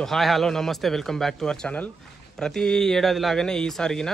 So hi hello నమస్తే welcome back to our channel. ప్రతి ఏడాది లాగానే ఈసారిగిన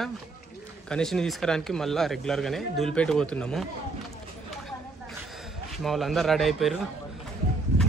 గణేష్ని తీసుకురానికి మళ్ళీ రెగ్యులర్గానే ధూళిపేట పోతున్నాము. మా వాళ్ళందరూ రెడీ అయిపోయారు.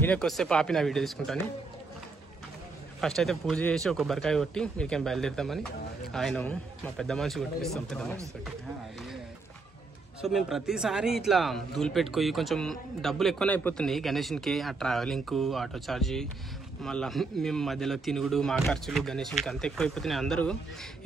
ఈయనకి వస్తే పాపి నా వీడియో తీసుకుంటాను. ఫస్ట్ అయితే పూజ చేసి ఒక కొబ్బరికాయ కొట్టి మీకేం బయలుదేరుతామని ఆయన మా పెద్ద మనిషి కొట్టిస్తాం. పెద్ద మనిషి సో మేము ప్రతిసారి ఇట్లా ధూళిపేట పోయి కొంచెం డబ్బులు ఎక్కువనే అయిపోతున్నాయి గణేష్కి. ఆ ట్రావెలింగ్కు ఆటో ఛార్జీ మళ్ళీ మేము మధ్యలో తినుగుడు మా ఖర్చులు గణేష్కి అంత ఎక్కువ అయిపోతున్నాయి. అందరూ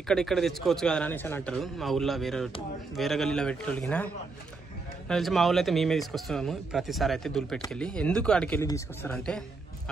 ఇక్కడ తెచ్చుకోవచ్చు కదా అనేసి అని అంటారు. మా ఊళ్ళో వేరే గల్లీలో పెట్టగలిగిన నాకు తెలిసి మా ఊళ్ళో అయితే మేమే తీసుకొస్తున్నాము ప్రతిసారి అయితే ధూళిపేటకి వెళ్ళి. ఎందుకు ఆడికి వెళ్ళి తీసుకొస్తారంటే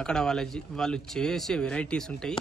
అక్కడ వాళ్ళు చేసే వెరైటీస్ ఉంటాయి.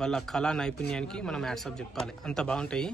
వాళ్ళ కళా నైపుణ్యానికి మనం యాడ్సప్ చెప్పాలి, అంత బాగుంటాయి.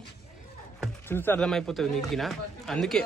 చూస్తే అర్థమైపోతుంది మిగ్గిన. అందుకే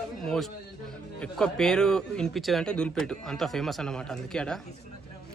ఎక్కువ పేరు వినిపించేదంటే ధూళిపేట, అంత ఫేమస్ అన్నమాట. అందుకే ఆడ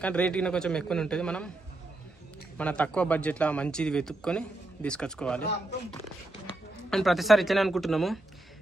కానీ రేట్ కింద కొంచెం ఎక్కువనే ఉంటుంది. మన తక్కువ బడ్జెట్లో మంచిది వెతుక్కొని తీసుకొచ్చుకోవాలి. అండ్ ప్రతిసారి ఇట్లనే అనుకుంటున్నాము,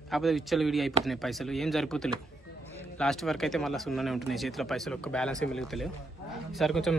కాకపోతే విచ్చలు విడిగా అయిపోతున్నాయి పైసలు, ఏం సరిపోతలేవు. లాస్ట్ వరకు అయితే మళ్ళీ సున్నానే ఉంటున్నాయి చేతిలో పైసలు, ఒక్క బ్యాలెన్స్ ఏం వెలుగుతలేవు. ఈసారి కొంచెం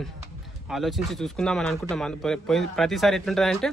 ఆలోచించి చూసుకుందామని అనుకుంటున్నాం. ప్రతిసారి ఎట్లుంటుందంటే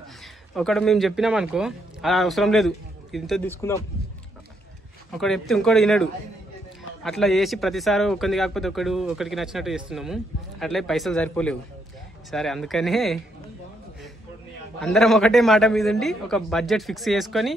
ఒకడు మేము చెప్పినాం అనుకో, అది అవసరం లేదు ఇంత తీసుకుందాం, ఒకడు చెప్తే ఇంకోటి వినడు. అట్లా చేసి ప్రతిసారి ఒకరిది కాకపోతే ఒకడికి నచ్చినట్టు చేస్తున్నాము. అట్లే పైసలు సరిపోలేవు సరే. అందుకనే అందరం ఒకటే మాట మీద ఉండి ఒక బడ్జెట్ ఫిక్స్ చేసుకొని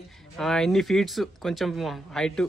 ఇన్ని ఫీట్స్ కొంచెం హైట్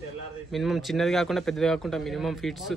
మినిమం చిన్నది కాకుండా పెద్దది కాకుండా మినిమం ఫీట్స్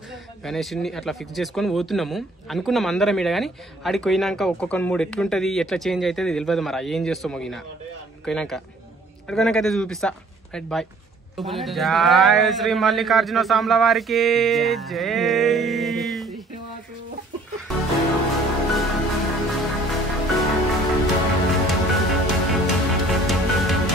గణేష్ని అట్లా ఫిక్స్ చేసుకొని పోతున్నాము అనుకున్నాం అందరం ఈడ. కానీ ఆడికి పోయినాక ఒక్కొక్క మూడు ఎట్లుంటుంది ఎట్లా చేంజ్ అవుతుంది తెలియదు. మరి ఏం చేస్తాము ఈయన పోయినాక అడిగినాక అయితే చూపిస్తా. Right boy. జై శ్రీ మల్లికార్జున స్వాముల వారికి జై.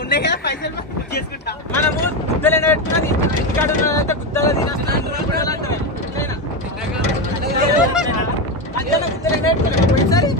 ఉన్నాయి కదా పైసలు మనము గుద్దలు ఎండ పెట్టుకున్నది ఇంటికాడ ఉన్నదంతా గుద్దగా తినాలి. గుద్దలు ఎండ పెట్టుకోలేదు పోయినసారి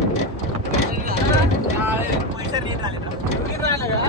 నేను రాలేదా రాలేగా.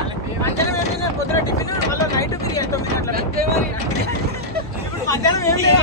మధ్యాహ్నం ఏం పొద్దున టిఫిన్ మళ్ళీ నైట్ బిర్యానీ 9 గంటల. ఇప్పుడు మధ్యాహ్నం ఏం లేదు.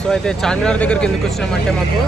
సో అయితే చార్మినార్ దగ్గరికి ఎందుకు వచ్చినామంటే మాకు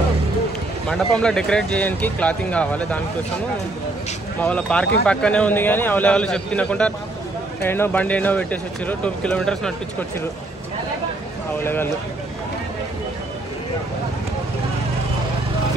మండపంలో డెకరేట్ చేయడానికి క్లాతింగ్ కావాలి. దానికోసము మా వాళ్ళ పార్కింగ్ పక్కనే ఉంది కానీ అవలేవాళ్ళు చెప్పి తినకుండా బండి ఎన్నో పెట్టేసి వచ్చారు. 2 కిలోమీటర్స్ నడిపించుకొచ్చారు అవలేవాళ్ళు.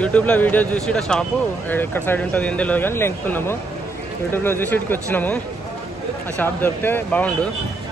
యూట్యూబ్లో వీడియో చూసి ఇక్కడ షాపు ఎక్కడ సైడ్ ఉంటుంది ఏం తెలియదు కానీ లెంకుతున్నాము. యూట్యూబ్లో చూసి ఇక్కడికి వచ్చినాము. ఆ షాప్ దొరికితే బాగుండు,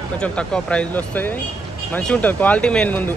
కొంచెం తక్కువ ప్రైస్లో వస్తాయి, మంచిగా ఉంటుంది, క్వాలిటీ మెయిన్ ముందు.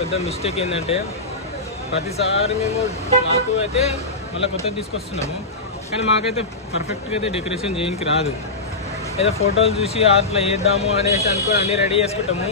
పెద్ద మిస్టేక్ ఏంటంటే ప్రతిసారి మేము నాకు అయితే మళ్ళీ కొత్తగా తీసుకొస్తున్నాము కానీ మాకైతే పర్ఫెక్ట్గా అయితే డెకరేషన్ చేయడానికి రాదు. ఏదో ఫోటోలు చూసి అట్లా వేద్దాము అనేసి అనుకుని అన్నీ రెడీ చేసుకుంటాము,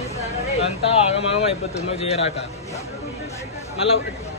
అంతా ఆగమాగం అయిపోతుంది మాకు చేయరాక. మళ్ళీ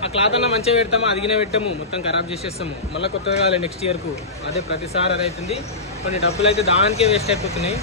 ఆ క్లాత్ అన్నా మంచిగా పెడతాము, అదిగినే పెట్టాము, మొత్తం ఖరాబ్ చేసేస్తాము, మళ్ళీ కొత్తగా కావాలి నెక్స్ట్ ఇయర్కు. అదే ప్రతిసారి అది అవుతుంది. కొన్ని డబ్బులు అయితే దానికే వేస్ట్ అయిపోతున్నాయి.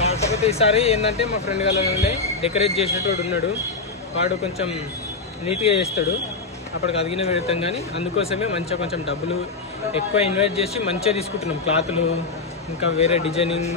కాకపోతే ఈసారి ఏంటంటే మా ఫ్రెండ్ వాళ్ళ డెకరేట్ చేసేటోడు ఉన్నాడు, వాడు కొంచెం నీట్గా చేస్తాడు, అప్పటికి అదిగిన పెడతాం. కానీ అందుకోసమే మంచిగా కొంచెం డబ్బులు ఎక్కువ ఇన్వెస్ట్ చేసి మంచిగా తీసుకుంటున్నాం. క్లాతులు ఇంకా వేరే డిజైనింగ్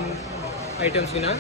ఐటమ్స్ అయినా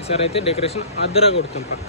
ఈసారి అయితే డెకరేషన్ అద్దరా కొడుతాం పక్క.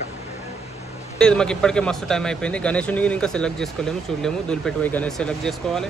లేదు మాకు ఇప్పటికే మస్తు టైం అయిపోయింది. గణేషుని ఇంకా సెలెక్ట్ చేసుకోలేము, చూడలేము. ధూళిపేట పోయి గణేష్ సెలెక్ట్ చేసుకోవాలి.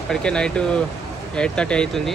ఇప్పటికే నైట్ 8:30 అవుతుంది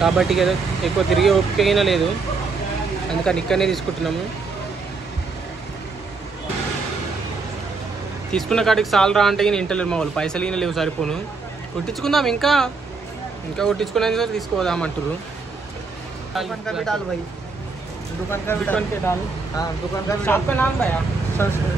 కాబట్టి ఎక్కువ తిరిగే ఓపిక అయినా లేదు, అందుకని ఇక్కడనే తీసుకుంటున్నాము. తీసుకున్న కాడికి సాలరా అంటే ఇంటలేరు మా వాళ్ళు, పైసలు అయినా లేవు సరిపోను. కొట్టించుకుందాం, ఇంకా కొట్టించుకునేది సార్ తీసుకోదామంటారు. दुकान का डाल। हाँ दुकान का शॉप का नाम भैया?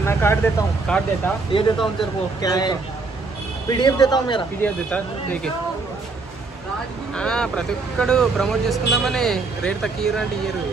मैं कार्ड देता हूँ। कार्ड देता? ये देता हूँ तेरे को, क्या है PDF देता हूँ मेरा। PDF देता देखिए. ప్రతి ఒక్కడు ప్రమోట్ చేసుకుందామని రేట్ తక్కువ ఇయ్యరు అంటే ఇయ్యరు.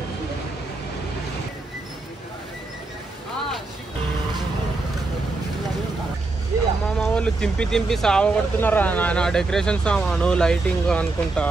మా వాళ్ళు తింపి సావగొడుతున్నారు నాయన. డెకరేషన్ సామాను, లైటింగ్ అనుకుంటా,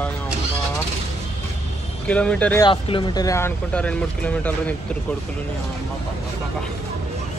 కిలోమీటరే హాఫ్ కిలోమీటరే అనుకుంటా, 2-3 కిలోమీటర్లు నింపుతారు కొడుకులు.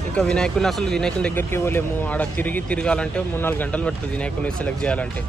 ఇంకా వినాయకుడిని అసలు వినాయకుని దగ్గరికి పోలేము. ఆడ తిరగాలంటే 3-4 గంటలు పడుతుంది వినాయకుడిని సెలెక్ట్ చేయాలంటే.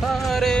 సరే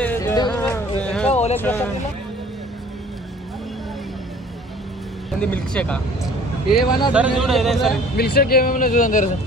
మిల్క్ షేకా ఏమన్నా చూడ మిల్క్ షేక్ ఏమేమన్నా చూడండి సార్.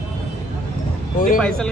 పైసలు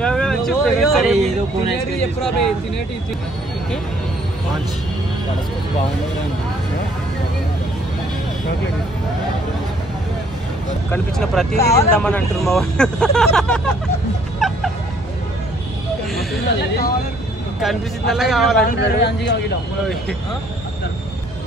కనిపించిన ప్రతిదీ తిందామని అంటారు మా వాళ్ళు. కనిపించిందల్లా కావాలంటున్నాడు.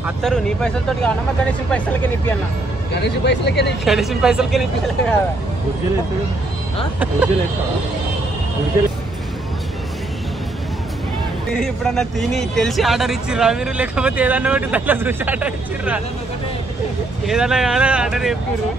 అత్తరు నీ పైసలతో కానమ్మా, గణేష్ పైసలకే నిప్పి అన్న. గణేష్ పైసలకే నిప్పి కదా. ఎప్పుడన్నా తిని తెలిసి ఆర్డర్ ఇచ్చిర్రా మీరు, లేకపోతే ఏదన్నా ఒకటి దాంట్లో చూసి ఆర్డర్ ఇచ్చిర్రా? ఏదన్నా కానీ ఆర్డర్ చెప్పిర్రు.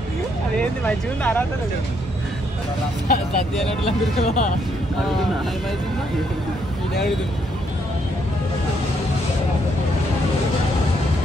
అదేంటి మంచిగా ఉంది అరాధన.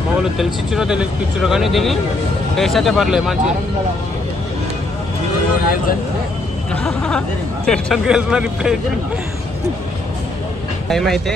మా వాళ్ళు తెలిసిచ్చిరో తెలిసిచ్చిరో కానీ దీన్ని టేస్ట్ అయితే పర్లేదు మంచిగా. టైం అయితే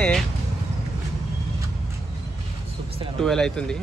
12 అవుతుంది.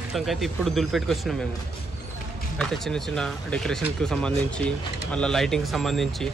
మొత్తంకైతే ఇప్పుడు ధూళిపేటకి వచ్చినాం మేము. అయితే చిన్న డెకరేషన్కి సంబంధించి మళ్ళీ లైటింగ్కి సంబంధించి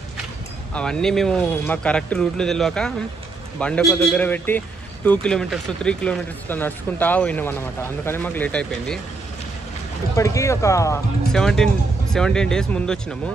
అవన్నీ మేము మాకు కరెక్ట్ రూట్లో తెలియక బండి ఒక దగ్గర పెట్టి 2 కిలోమీటర్స్ 3 కిలోమీటర్స్ నడుచుకుంటా పోయినాం అన్నమాట. అందుకని మాకు లేట్ అయిపోయింది. ఇప్పటికీ ఒక 17 డేస్ ముందు వచ్చినాము.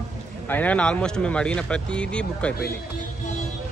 అయినా కానీ ఆల్మోస్ట్ మేము అడిగిన ప్రతిదీ బుక్ అయిపోయింది.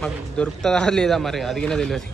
మాకు దొరుకుతుందా లేదా మరి అడిగినా తెలియదు.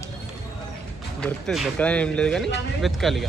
దొరకదని ఏం లేదు కానీ వెతకాలి ఇక.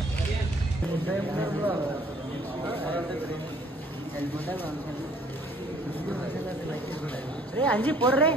అంజీ పొర్రే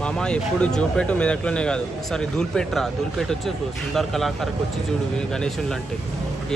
మామ ఎప్పుడు జోపేట మెదక్లోనే కాదు, ఒకసారి ధూళిపేట వచ్చి సుందర్ కళాకారకు వచ్చి చూడు గణేషులు అంటే.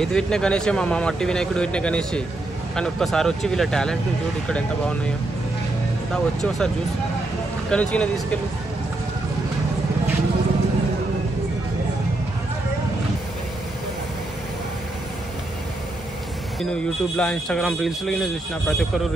ఏది పెట్టిన గణేషే మా మట్టి వినాయకుడు పెట్టిన గణేషే, కానీ ఒక్కసారి వచ్చి వీళ్ళ టాలెంట్ని చూడు ఇక్కడ ఎంత బాగున్నాయో. దా వచ్చి ఒకసారి చూసి ఇక్కడ నుంచి తీసుకెళ్ళి. నేను యూట్యూబ్లో ఇన్స్టాగ్రామ్ రీల్స్లో చూసిన ప్రతి ఒక్కరు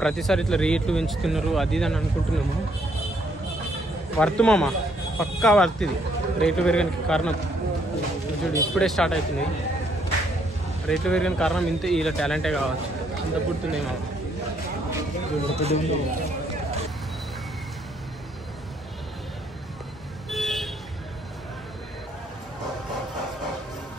ప్రతిసారి ఇట్లా రేట్లు పెంచుతున్నారు అది ఇది అని అనుకుంటున్నాము. వర్త్ మామ, పక్కా వర్త్ ఇది. రేట్లు పెరగడానికి కారణం చూడు ఇప్పుడే స్టార్ట్ అవుతుంది. రేట్లు పెరగడానికి కారణం ఇంత ఇలా టాలెంటే కావచ్చు. ఇంత పుడుతున్నాయి మామ.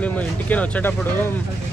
మేము ఇంటికి వచ్చేటప్పుడు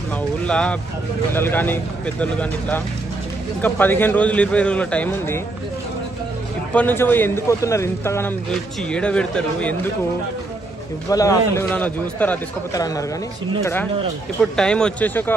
మా ఊళ్ళో పిల్లలు కానీ పెద్దలు కానీ ఇట్లా ఇంకా 15 రోజులు 20 రోజుల టైం ఉంది. ఇప్పటి నుంచి పోయి ఎందుకు పోతున్నారు ఇంతగానం వచ్చి ఏడ పెడతారు, ఎందుకు ఇవ్వాల అసలు ఏమన్నా చూస్తారా తీసుకుపోతారా అన్నారు. కానీ ఇక్కడ ఇప్పుడు టైం వచ్చేసి ఒక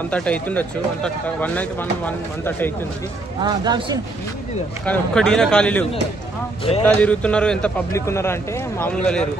1:30 అవుతుండొచ్చు, 1:30 అవుతుంది. కానీ ఒక్కడినా ఖాళీ లేవు. ఎట్లా తిరుగుతున్నారు, ఎంత పబ్లిక్ ఉన్నారు అంటే మామూలుగా లేరు.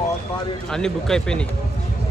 అన్నీ బుక్ అయిపోయినాయి.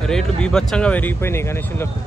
రేట్లు బీభత్సంగా పెరిగిపోయినాయి గణేషులకు.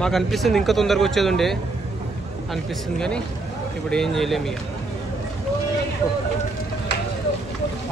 మాకు అనిపిస్తుంది ఇంకా తొందరగా వచ్చేది ఉండే అనిపిస్తుంది, కానీ ఇప్పుడు ఏం చేయలేము. ఇక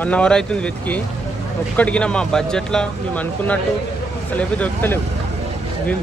1 అవర్ అవుతుంది వెతికి. ఒక్కడికినా మా బడ్జెట్లో మేము అనుకున్నట్టు అసలు ఏవి దొరుకుతలేవు.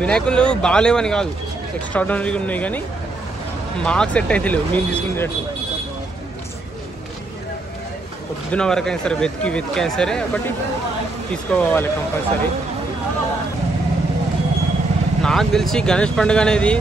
వినాయకులు బాగాలేవని కాదు, ఎక్స్ట్రాడినరీగా ఉన్నాయి, కానీ మాకు సెట్ అయితే లేవు మేము తీసుకునేటట్టు. పొద్దున వరకు అయినా సరే వెతికైనా సరే ఒకటి తీసుకోవాలి కంపల్సరీ. నాకు తెలిసి గణేష్ పండుగ అనేది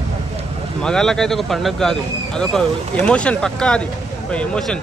మగాళ్ళకైతే ఒక పండుగ కాదు, అదొక ఎమోషన్ పక్కా. అది ఒక ఎమోషన్.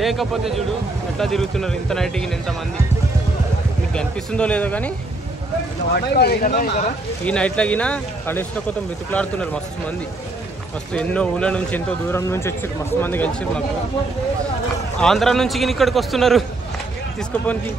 లేకపోతే చూడు ఎట్లా తిరుగుతున్నారు ఇంత నైట్కి ఎంతమంది, మీకు కనిపిస్తుందో లేదో కానీ ఈ నైట్లో గిన గణేష్లో కొంచెం వెతుకులాడుతున్నారు మస్తు మంది. మస్తు ఎన్నో ఊళ్ళ నుంచి ఎంతో దూరం నుంచి వచ్చారు మస్తు మంది కలిసి. మాకు ఆంధ్ర నుంచి గిన ఇక్కడికి వస్తున్నారు తీసుకోపోనికి.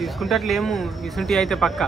తీసుకుంటట్లేము ఇసుంటి అయితే పక్క.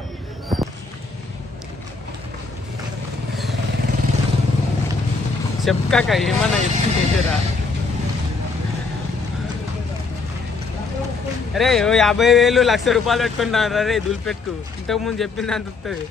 చెప్పాక ఏమన్నా చేసారా? అరే 50,000 1,00,000 రూపాయలు పెట్టుకుంటున్నారు. అరే దులిపెట్టుకు, ఇంతకుముందు చెప్పింది అంత వస్తుంది.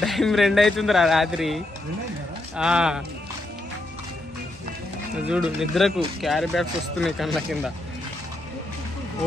టైం 2 అవుతుందిరా రాత్రి. చూడు నిద్రకు క్యారీ బ్యాగ్స్ వస్తున్నాయి కళ్ళ కింద.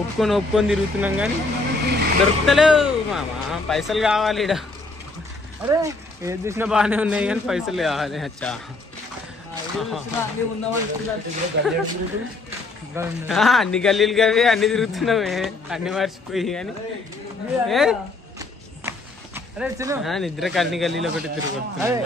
ఒప్పుకొని తిరుగుతున్నాం కానీ దొరుకుతలేవు మామా. పైసలు కావాలి ఇడ. అరే ఏది చూసినా బాగానే ఉన్నాయి కానీ పైసలు కావాలి. అచ్చా అన్ని గల్లీలు కవి అన్ని తిరుగుతున్నామే, అన్ని మర్చిపోయి. కానీ నిద్రకు అన్ని గల్లీలో ఒకటి తిరుగుతున్నాయి.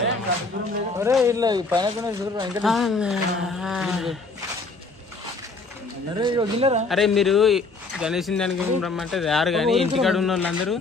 అరే మీరు గణేష్ దానికి రమ్మంటే రారు, కానీ ఇంటికాడ ఉన్న వాళ్ళందరూ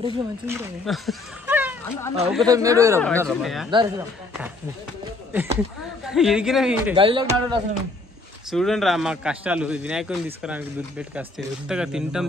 చూడండి రా మా కష్టాలు. వినాయకుని తీసుకురానికి దుర్బెట్టుకు వస్తే ఉత్తగా తింటాం,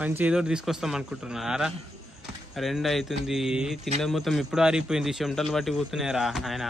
మంచి ఏదో తీసుకొస్తాం అనుకుంటున్నారా? 2 అవుతుంది, తిండం మొత్తం ఎప్పుడు ఆరిపోయింది, చెమటలు పట్టి పోతున్నాయరా ఆయన.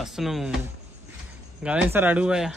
వస్తున్నాము గదే సార్ అడుగుయా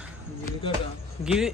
గిది.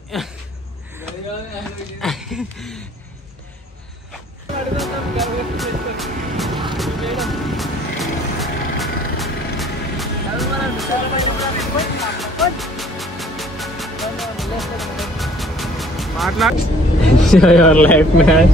లైఫ్ మ్యాచ్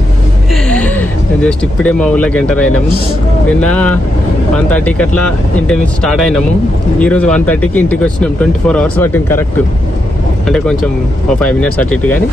జస్ట్ ఇప్పుడే మా ఊళ్ళోకి ఎంటర్ అయినాము. నిన్న 1:30కి అట్లా ఇంటి నుంచి స్టార్ట్ అయినాము. ఈరోజు 1:30కి ఇంటికి వచ్చినాం. 24 అవర్స్ పట్టింది కరెక్ట్. అంటే కొంచెం 5 minutes అటు ఇటు. కానీ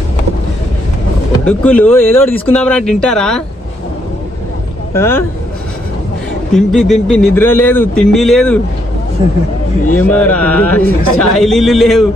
ఉడుక్కులు ఏదో ఒకటి తీసుకుందాం రా తింటారా? తింపి నిద్ర లేదు, తిండి లేదు, ఏమరా చాయ్ నీళ్ళు లేవు.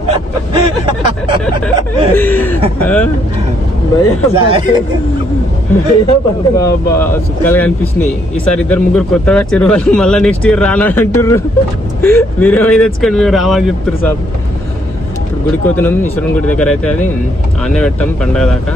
సుక్కలు కనిపిస్తున్నాయి. ఈసారి 2-3 కొత్తగా చెరువులు మళ్ళీ నెక్స్ట్ ఇయర్ రానంటుర్రు. మీరేమై తెచ్చుకోండి, మేము రామని చెప్తారు సాబ్. ఇప్పుడు గుడికి పోతున్నాం, ఈశ్వరం గుడి దగ్గర. అయితే అది ఆన్నే పెట్టాం పండగ దాకా.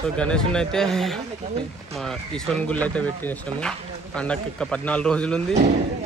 సో గణేశుని అయితే మా ఈశ్వరుని గుళ్ళు అయితే పెట్టేసాము. పండగకి ఇంకా 14 రోజులు ఉంది.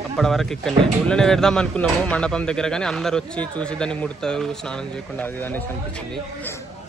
అప్పటి వరకు ఇక్కడనే ఊళ్ళోనే పెడదాం అనుకున్నాము మండపం దగ్గర. కానీ అందరు వచ్చి చూసి దాన్ని ముడతారు, స్నానం చేయకుండా అది అనేసి అనిపించింది.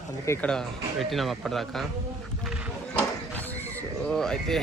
అందుకే ఇక్కడ పెట్టినాము అప్పటిదాకా. సో అయితే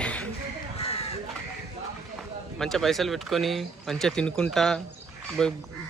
మంచిగా పైసలు పెట్టుకొని మంచిగా తినుకుంటా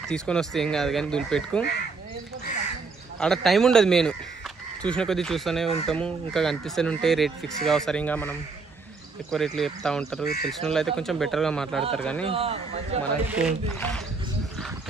తీసుకొని వస్తే ఏం కాదు కానీ దులిపెట్టుకు ఆడ టైం ఉండదు. మెయిన్ చూసిన కొద్దీ చూస్తూనే ఉంటాము, ఇంకా కనిపిస్తూనే ఉంటాయి. రేట్ ఫిక్స్ కావు సరిగా, మనం ఎక్కువ రేట్లు చెప్తూ ఉంటారు. తెలిసిన వాళ్ళు అయితే కొంచెం బెటర్గా మాట్లాడతారు, కానీ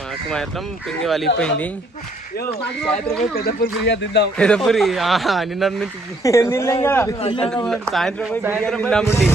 మాకు మాత్రం పిండి వలిగిపోయింది. పెద్దపూరి నిన్న నుంచి సాయంత్రం తిన్నామండి.